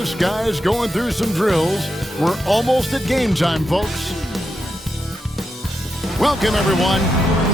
blue skies going through some drills. We're almost at game time, folks. Welcome, everyone.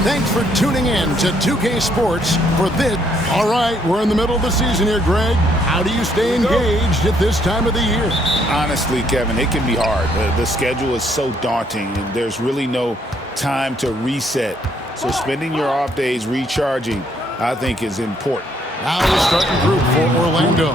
Thanks for tuning in to 2K Sports for this. All right, we're in the middle of the season here, Greg. How do you stay engaged at this time of the year? Honestly, Kevin, it can be hard. The schedule is so daunting, and there's really no time to reset. So spending your off days recharging, I think, is important. Now the starting group for Orlando.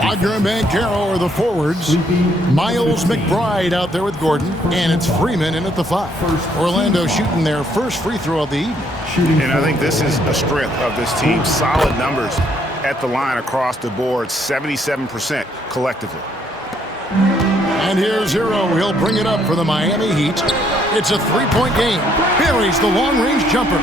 Wagner and Banchero are the forwards. Miles McBride out there with Gordon. And it's Freeman in at the 5. Orlando shooting their first free throw of the evening. And I think this is a strength of this team. Solid numbers at the line across the board. 77% collectively. And here's Hero. He'll bring it up for the Miami Heat. It's a three-point game. Buries the long-range jumper.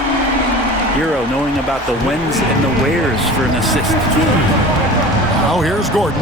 Hero knowing about the whens and the wheres for an assist. Now here's Gordon.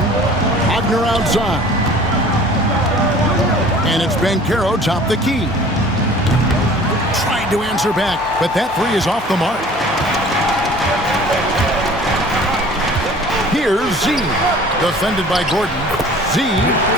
Wagner outside. And it's Banchero top the key. Tried to answer back, but that three is off the mark. Here's Z. Defended by Gordon. Z.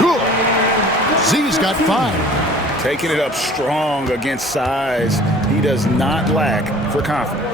Good. Z's got 5. Taking it up strong against size. He does not lack for confidence.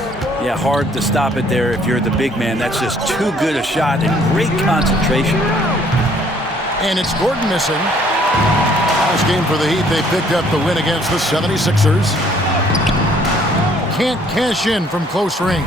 Yeah, hard to stop it there if you're the big man. That's just too good a shot and great concentration. And it's Gordon missing. Last game for the Heat, they picked up the win against the 76ers. Can't cash in from close range.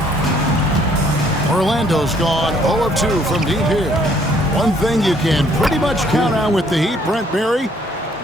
Orlando's gone 0 of 2 from deep here. One thing you can pretty much count on with the Heat, Brent Barry,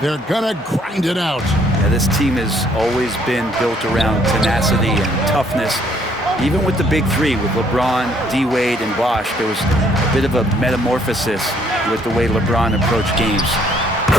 they're gonna grind it out. Yeah, this team has always been built around tenacity and toughness. Even with the big three, with LeBron, D-Wade, and Bosh, there was a bit of a metamorphosis with the way LeBron approached games.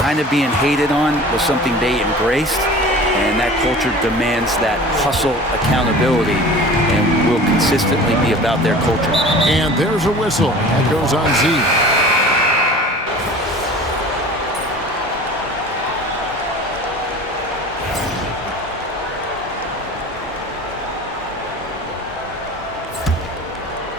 Kind of being hated on was something they embraced, and that culture demands that hustle accountability and will consistently be about their culture. And there's a whistle. That goes on Z.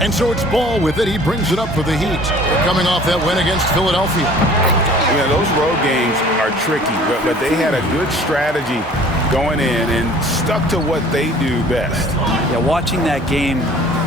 And so it's Ball with it. He brings it up for the Heat. They're coming off that win against Philadelphia. Yeah, those road games are tricky, but they had a good strategy going in and stuck to what they do best. Yeah, watching that game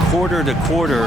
quarter to quarter,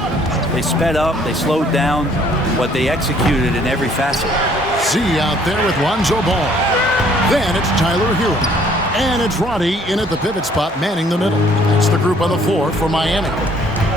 they sped up, they slowed down, but they executed in every facet. Z out there with Lonzo Ball. Then it's Tyler Hero. And it's Roddy in at the pivot spot, manning the middle. That's the group on the floor for Miami.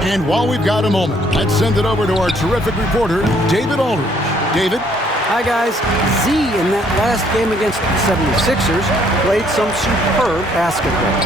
And while we've got a moment, let's send it over to our terrific reporter, David Aldridge. David? Hi, guys. Z in that last game against the 76ers played some superb basketball.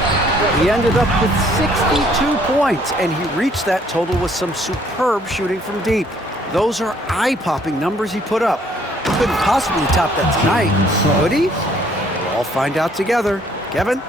He ended up with 62 points, and he reached that total with some superb shooting from deep. Those are eye-popping numbers he put up. He couldn't possibly top that tonight, could he? We'll all find out together. Kevin?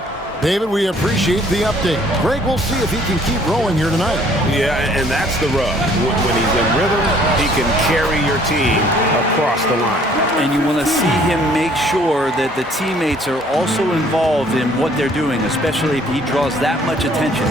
David, we appreciate the update. Greg, we'll see if he can keep rolling here tonight. Yeah, and that's the rub. When he's in rhythm, he can carry your team across the line. And you want to see him make sure that the teammates are also involved in what they're doing, especially if he draws that much attention.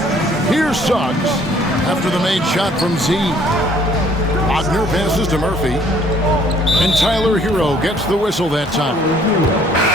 Here's Suggs after the made shot from Z. Wagner passes to Murphy. And Tyler Hero gets the whistle that time.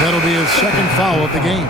That'll be his second foul of the game.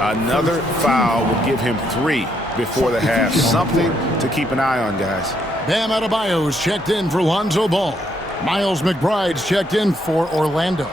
Another foul will give him 3 before the half. Something to keep an eye on, guys. Bam Adebayo's checked in for Lonzo Ball. Miles McBride's checked in for Orlando.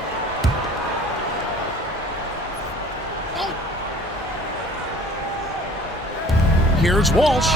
Here's Walsh.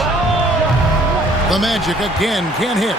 The Magic again can't hit.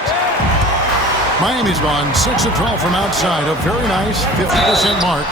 Miami's gone 6 of 12 from outside. A very nice 50% mark.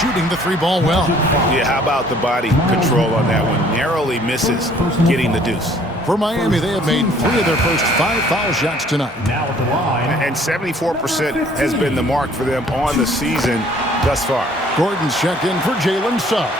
Shooting the 3-ball well. Yeah, how about the body control on that one? Narrowly misses getting the deuce. For Miami, they have made 3 of their first 5 foul shots tonight. Now at the line. And 74% has been the mark for them on the season thus far. Gordon's checked in for Jalen Suggs.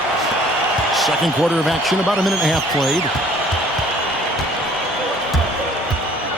Second quarter of action, about a minute and a half played.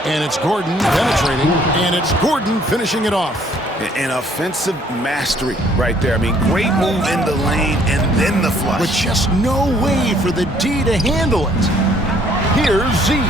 And it's Gordon penetrating, and it's Gordon finishing it off. An offensive mastery right there. I mean, great move in the lane and then the flush. With just no way for the D to handle it. Here's Z.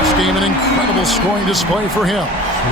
This game, an incredible scoring display for him.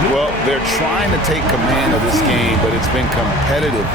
Well, they're trying to take command of this game, but it's been competitive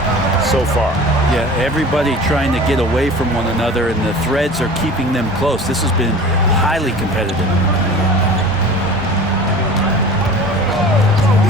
so far. Yeah, everybody trying to get away from one another, and the threads are keeping them close. This has been highly competitive.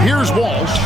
Here's Walsh.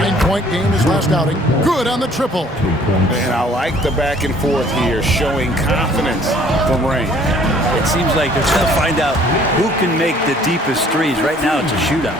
9-point game his last outing. Good on the triple. And I like the back and forth here, showing confidence from Rain. It seems like they're going to find out who can make the deepest threes. Right now, it's a shootout.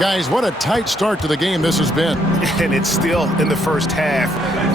Guys, what a tight start to the game this has been. And it's still in the first half.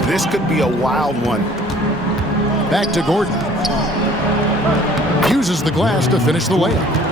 This could be a wild one. Back to Gordon. Uses the glass to finish the layup.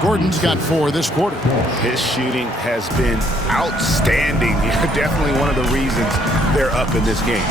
Gordon's got 4 this quarter. His shooting has been outstanding. Definitely one of the reasons they're up in this game.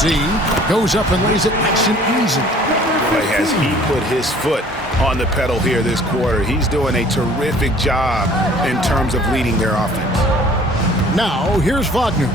Z goes up and lays it nice and easy. Boy, has he put his foot on the pedal here this quarter. He's doing a terrific job in terms of leading their offense. Now, here's Wagner.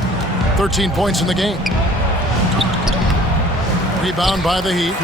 13 points in the game. Rebound by the Heat.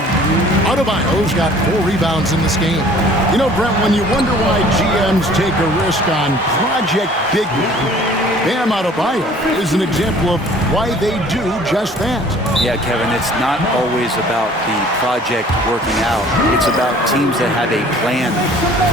Adebayo's got 4 rebounds in this game. You know, Brent, when you wonder why GMs take a risk on Project Big Man, Bam Adebayo is an example of why they do just that. Yeah, Kevin, it's not always about the project working out. It's about teams that have a plan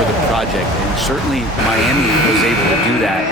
for the project, and certainly Miami was able to do that.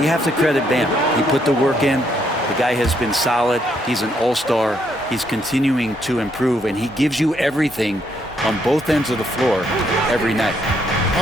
You have to credit Bam. He put the work in. The guy has been solid. He's an all-star. He's continuing to improve, and he gives you everything on both ends of the floor every night.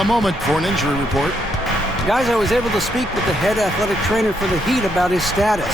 A moment for an injury report. Guys, I was able to speak with the head athletic trainer for the Heat about his status.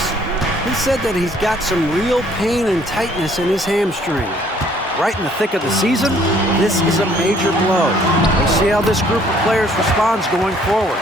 He said that he's got some real pain and tightness in his hamstring. Right in the thick of the season, this is a major blow. We'll see how this group of players responds going forward.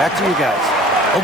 Back to you guys.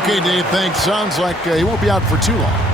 Okay, Dave, thanks. Sounds like he won't be out for too long.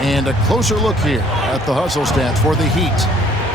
And a closer look here at the hustle stats for the Heat.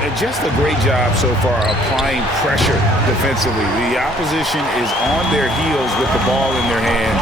And just a great job so far applying pressure defensively. The opposition is on their heels with the ball in their hand.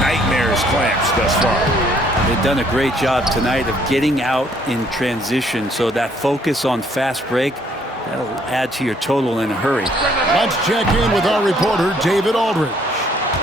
Nightmares clamps thus far. They've done a great job tonight of getting out in transition, so that focus on fast break, that'll add to your total in a hurry. Let's check in with our reporter, David Aldridge.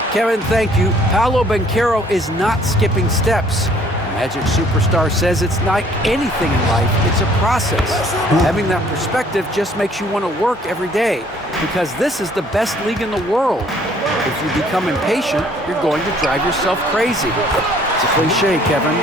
Kevin, thank you. Paolo Banchero is not skipping steps. Magic superstar says it's like anything in life, it's a process. Having that perspective just makes you want to work every day, because this is the best league in the world. If you become impatient, you're going to drive yourself crazy. It's a cliche, Kevin.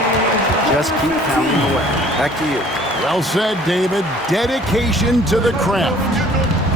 Just keep pounding away. Back to you. Well said, David. Dedication to the craft.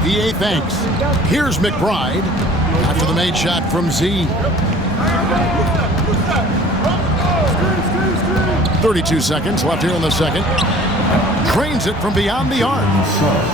PA thanks. Here's McBride after the made shot from Z. 32 seconds left here in the second. Drains it from beyond the arc.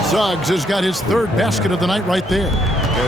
Suggs has got his 3rd basket of the night right there.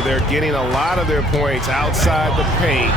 They're getting a lot of their points outside the paint.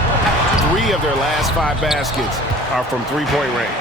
3 of their last 5 baskets are from three-point range.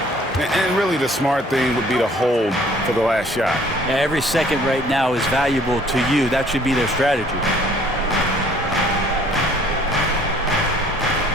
And really the smart thing would be to hold for the last shot. Yeah, every second right now is valuable to you. That should be their strategy.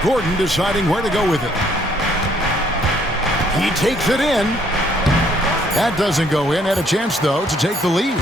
Gordon deciding where to go with it. He takes it in. That doesn't go in. Had a chance, though, to take the lead.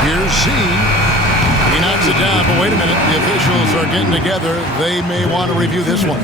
Here's Z. He knocks it down, but wait a minute. The officials are getting together. They may want to review this one.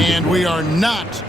And we are not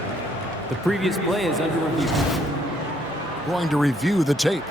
The previous play is under review. going to review the tape.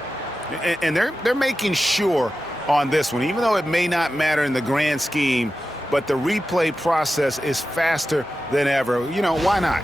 And they're making sure on this one, even though it may not matter in the grand scheme, but the replay process is faster than ever. You know, why not?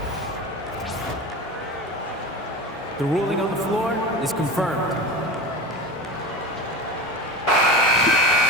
The ruling on the floor is confirmed.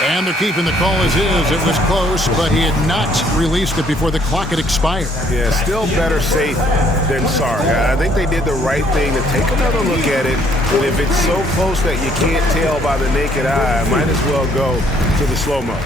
And they're keeping the call as is. It was close, but he had not released it before the clock had expired. Yeah, still better safe than sorry. I think they did the right thing to take another look at it. And if it's so close that you can't tell by the naked eye, might as well go to the slow-mo.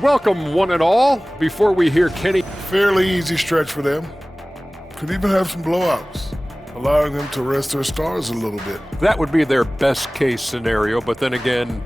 Welcome, one and all. Before we hear Kenny, Fairly easy stretch for them. Could even have some blowouts, allowing them to rest their stars a little bit. that would be their best case scenario, but then again,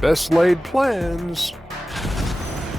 best laid plans.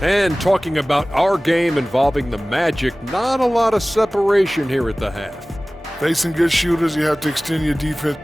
And talking about our game involving the Magic, not a lot of separation here at the half. Facing good shooters, you have to extend your defense.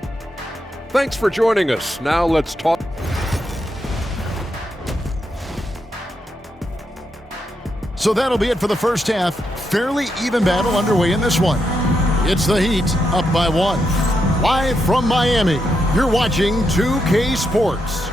Thanks for joining us. Now let's talk. So that'll be it for the first half. Fairly even battle underway in this one. It's the Heat up by 1. Live from Miami, you're watching 2K Sports.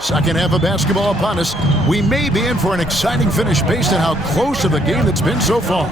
Second half of basketball upon us. We may be in for an exciting finish based on how close of a game it's been so far.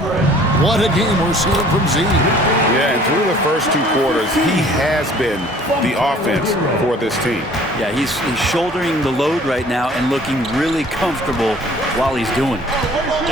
What a game we're seeing from Z. Yeah, and through the first 2 quarters, he has been the offense for this team. Yeah, he's shouldering the load right now and looking really comfortable while he's doing it.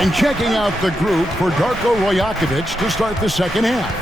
And checking out the group for Darko Rajakovic to start the second half.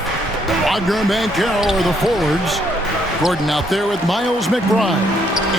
Wagner and Banchero are the forwards. Gordon out there with Miles McBride.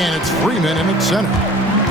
And it's Freeman in at center.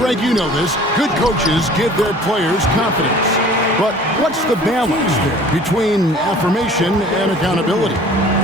Greg, you know this. Good coaches give their players confidence. But what's the balance there between affirmation and accountability?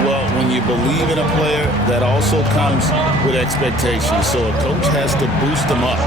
Well, when you believe in a player, that also comes with expectations. So a coach has to boost them up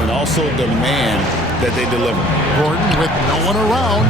and also demand that they deliver. Gordon, with no one around,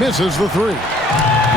misses the 3.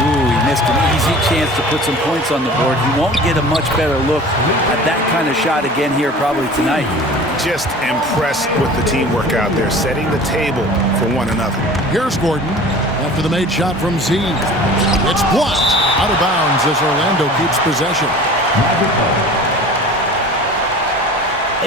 Ooh, he missed an easy chance to put some points on the board. He won't get a much better look at that kind of shot again here probably tonight. Just impressed with the teamwork out there, setting the table for one another. Here's Gordon after the made shot from Z. It's blocked out of bounds as Orlando keeps possession.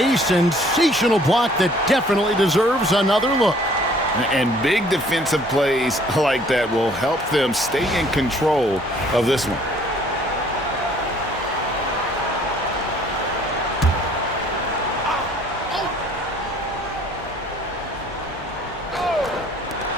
A sensational block that definitely deserves another look. And big defensive plays like that will help them stay in control of this one.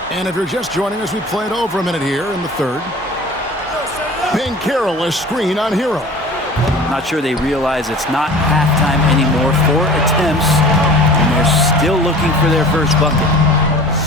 And if you're just joining us, we played over a minute here in the third. Banchero, a screen on Hero. Not sure they realize it's not halftime anymore. 4 attempts, and they're still looking for their first bucket.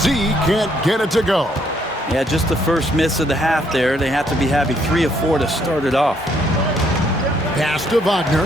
Z can't get it to go. Yeah, just the first miss of the half there. They have to be having 3 of 4 to start it off. Pass to Wagner.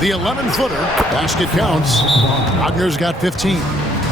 The 11-footer. Basket counts. Wagner's got 15.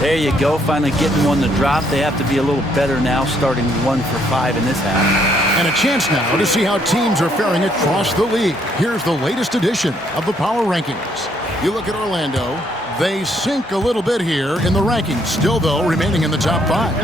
There you go, finally getting one to drop. They have to be a little better now, starting 1 for 5 in this half. And a chance now to see how teams are faring across the league. Here's the latest edition of the Power Rankings. You look at Orlando. They sink a little bit here in the rankings, still, though, remaining in the top 5.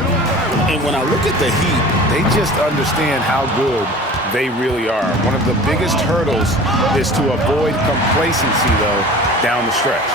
And when I look at the Heat, they just understand how good they really are. One of the biggest hurdles is to avoid complacency, though, down the stretch.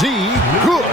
Z, good.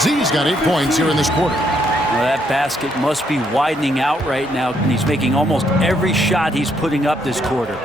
Z's got 8 points here in this quarter. Well, that basket must be widening out right now, and he's making almost every shot he's putting up this quarter.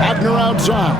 Wagner outside.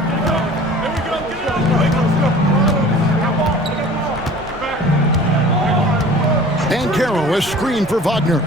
Banchero is screened for Wagner.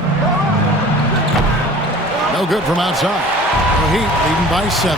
No good from outside. The Heat leading by 7.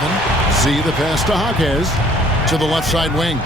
Z the pass to Jaquez to the left side wing.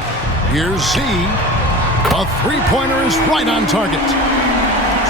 Here's Z. A 3-pointer is right on target.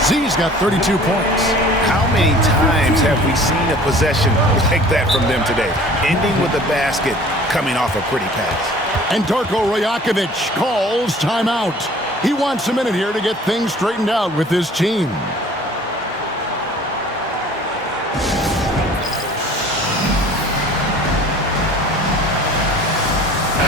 Z's got 32 points. How many times have we seen a possession like that from them today? Ending with a basket, coming off a pretty pass. And Darko Rajakovic calls timeout. He wants a minute here to get things straightened out with his team.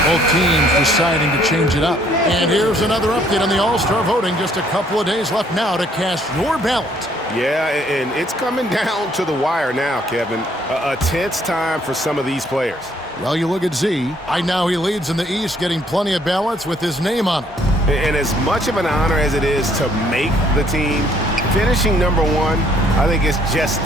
Both teams deciding to change it up. And here's another update on the All-Star voting. Just a couple of days left now to cast your ballot. Yeah, and it's coming down to the wire now, Kevin. A tense time for some of these players. Well, you look at Z. Right now he leads in the East, getting plenty of ballots with his name on it. And as much of an honor as it is to make the team, finishing number 1, I think it's just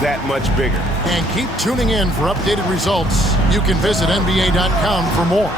that much bigger. And keep tuning in for updated results. You can visit NBA.com for more.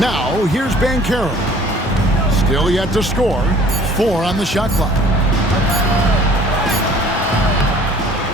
Now, here's Banchero. Still yet to score. 4 on the shot clock.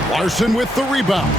Larson with the rebound.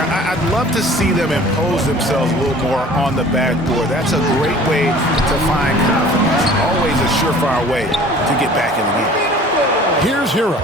I'd love to see them impose themselves a little more on the backboard. That's a great way to find confidence. Always a surefire way to get back in the game. Here's Hero.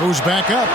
Goes back up.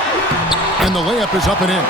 And the layup is up and in.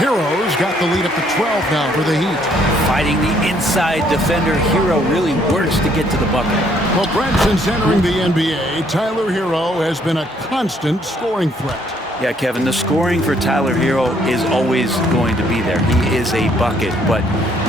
Hero's got the lead up to 12 now for the Heat. Fighting the inside defender, Hero really works to get to the bucket. Well, Brent, since entering the NBA, Tyler Hero has been a constant scoring threat. Yeah, Kevin, the scoring for Tyler Hero is always going to be there. He is a bucket, but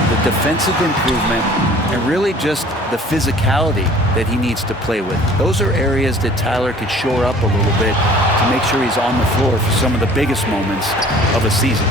the defensive improvement and really just the physicality that he needs to play with, those are areas that Tyler could shore up a little bit to make sure he's on the floor for some of the biggest moments of a season.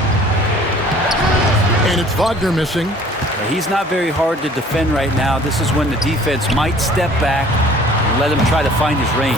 And it's Wagner missing. He's not very hard to defend right now. This is when the defense might step back and let him try to find his range.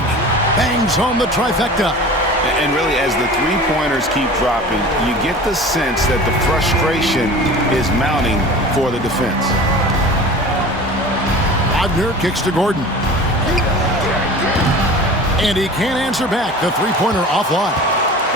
Bangs home the trifecta. And really, as the three-pointers keep dropping, you get the sense that the frustration is mounting for the defense. Wagner kicks to Gordon. And he can't answer back. The three-pointer offline.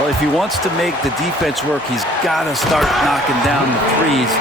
Well, if he wants to make the defense work, he's got to start knocking down the threes.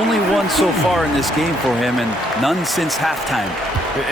Only one so far in this game for him, and none since halftime.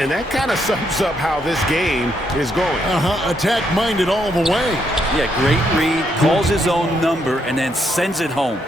And that kind of sums up how this game is going. Attack-minded all the way. Yeah, great read, calls his own number, and then sends it home.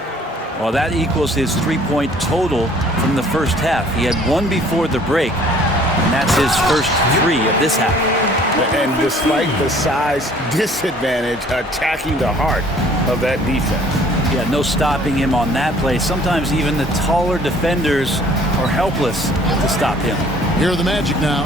Well, that equals his three-point total from the first half. He had one before the break, and that's his first three of this half. And despite the size disadvantage, attacking the heart of that defense. Yeah, no stopping him on that play. Sometimes even the taller defenders are helpless to stop him. Here are the Magic now,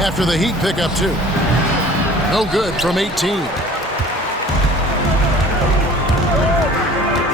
after the Heat pick up two. No good from 18.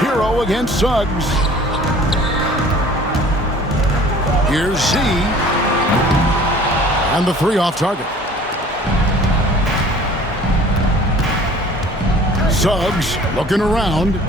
Hero against Suggs. Here's Z. And the three off target. Suggs looking around.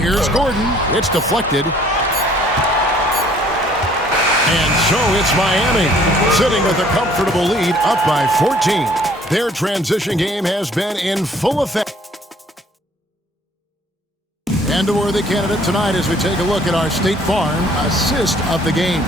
Here's Gordon. It's deflected. And so it's Miami, sitting with a comfortable lead, up by 14. Their transition game has been in full effect. And a worthy candidate tonight as we take a look at our State Farm assist of the game.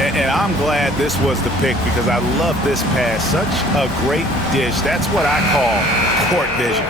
And I'm glad this was the pick because I love this pass. Such a great dish. That's what I call court vision.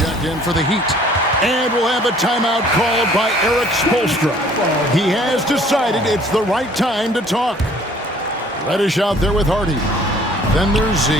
Checked in for the Heat. And we'll have a timeout called by Eric Spoelstra. He has decided it's the right time to talk. Reddish out there with Hardy. Then there's Z.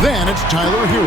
Then it's Tyler Hero.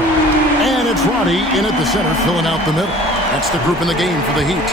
And it's Roddy in at the center, filling out the middle. That's the group in the game for the Heat.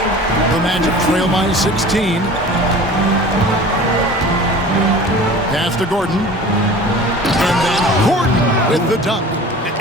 The Magic trail by 16. Pass to Gordon. And then Gordon with the dunk.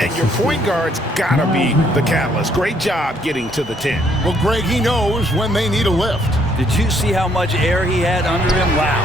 And your point guard's got to be the catalyst. Great job getting to the 10. Well, Greg, he knows when they need a lift. Did you see how much air he had under him? Wow.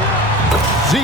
Z,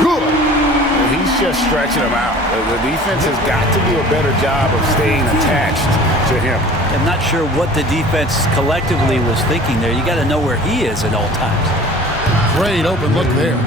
good. Well, he's just stretching him out. The defense has got to do a better job of staying attached to him. I'm not sure what the defense collectively was thinking there. You got to know where he is at all times. Great open look there.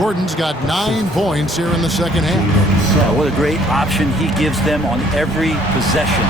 Gordon's got 9 points here in the second half. Yeah, what a great option he gives them on every possession.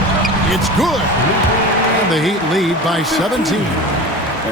It's good. And the Heat lead by 17.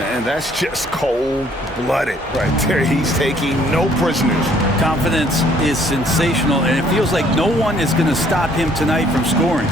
And that's just cold-blooded right there. He's taking no prisoners. Confidence is sensational, and it feels like no one is going to stop him tonight from scoring.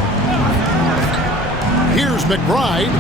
Here's McBride.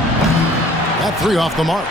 That three off the mark.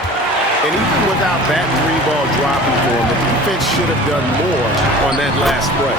And even without that three ball dropping for him, the defense should have done more on that last break.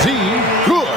Z, good.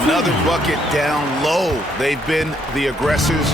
Another bucket down low. They've been the aggressors,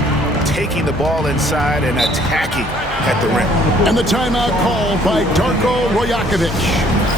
taking the ball inside and attacking at the rim. And the timeout called by Darko Rojakovic.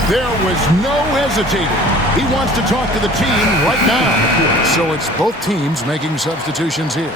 There was no hesitating. He wants to talk to the team right now. So it's both teams making substitutions here.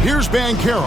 Here's Banchero.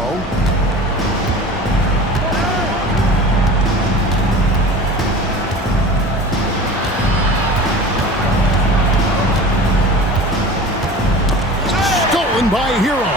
Stolen by Hero.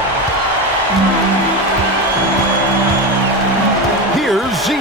Here's Z.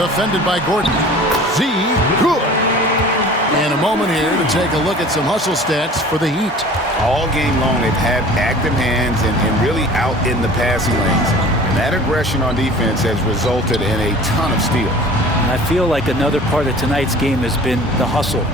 Defended by Gordon. Z, good. And a moment here to take a look at some hustle stats for the Heat. All game long, they've had active hands and really out in the passing lanes. And that aggression on defense has resulted in a ton of steals. And I feel like another part of tonight's game has been the hustle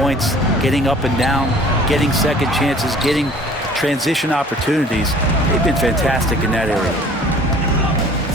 points, getting up and down, getting second chances, getting transition opportunities. They've been fantastic in that area.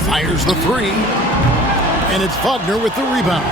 Fires the three. And it's Wagner with the rebound.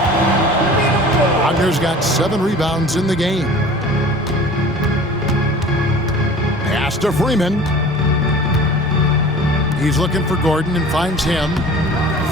Wagner's got 7 rebounds in the game. Pass to Freeman. He's looking for Gordon and finds him.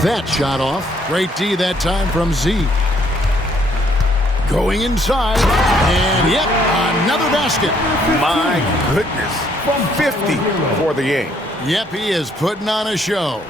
That shot off. Great D that time from Z. Going inside. And yep, another basket. My goodness. From 50 for the game. Yep, he is putting on a show.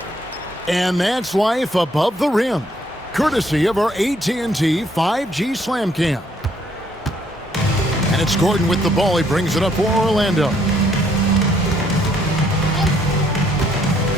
And that's life above the rim. Courtesy of our AT&T 5G Slam Cam. And it's Gordon with the ball. He brings it up for Orlando.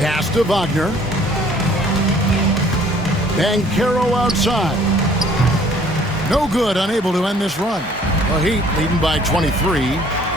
Pass to Wagner. Banchero outside. No good, unable to end this run. Well, Heat leading by 23.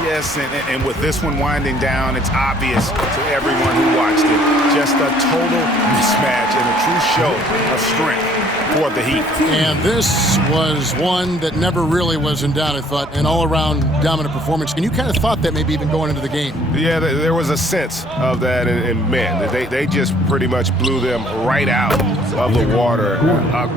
Yes, and with this one winding down, it's obvious to everyone who watched it. Just a total mismatch and a true show of strength for the Heat. And this was one that never really was in doubt, I thought, an all-around dominant performance. And you kind of thought that maybe even going into the game. Yeah, there was a sense of that, and man, they just pretty much blew them right out of the water. A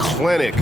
clinic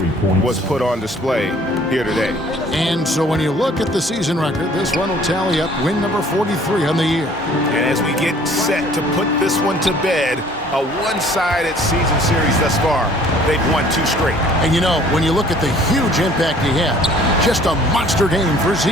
was put on display here today. And so when you look at the season record, this one will tally up win number 43 on the year. And as we get set to put this one to bed, a one-sided season series thus far, they've won 2 straight. And you know, when you look at the huge impact he had, just a monster game for Z.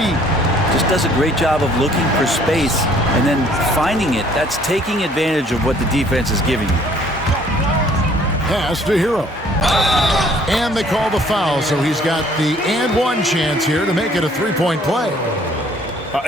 Just does a great job of looking for space and then finding it. That's taking advantage of what the defense is giving you. Pass to Hero. And they call the foul, so he's got the and one chance here to make it a 3-point play.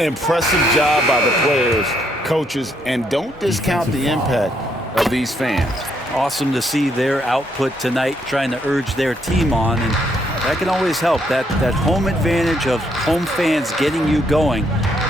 Impressive job by the players, coaches, and don't discount the impact of these fans. Awesome to see their output tonight, trying to urge their team on, and that can always help. That home advantage of home fans getting you going,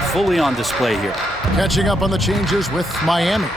fully on display here. Catching up on the changes with Miami.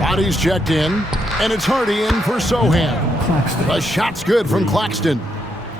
Roddy's checked in, and it's Hardy in for Sohan. The shot's good from Claxton.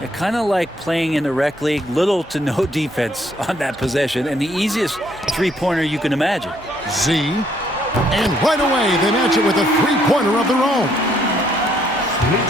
It's kind of like playing in the rec league, little to no defense on that possession, and the easiest three-pointer you can imagine. Z, and right away they match it with a three-pointer of their own.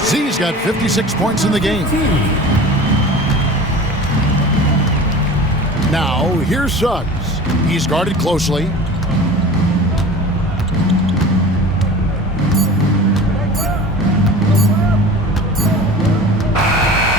Z's got 56 points in the game. Now, here's Suggs. He's guarded closely.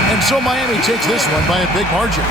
And so Miami takes this one by a big margin.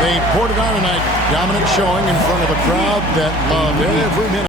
They poured it on tonight. Dominant showing in front of a crowd that loved every minute.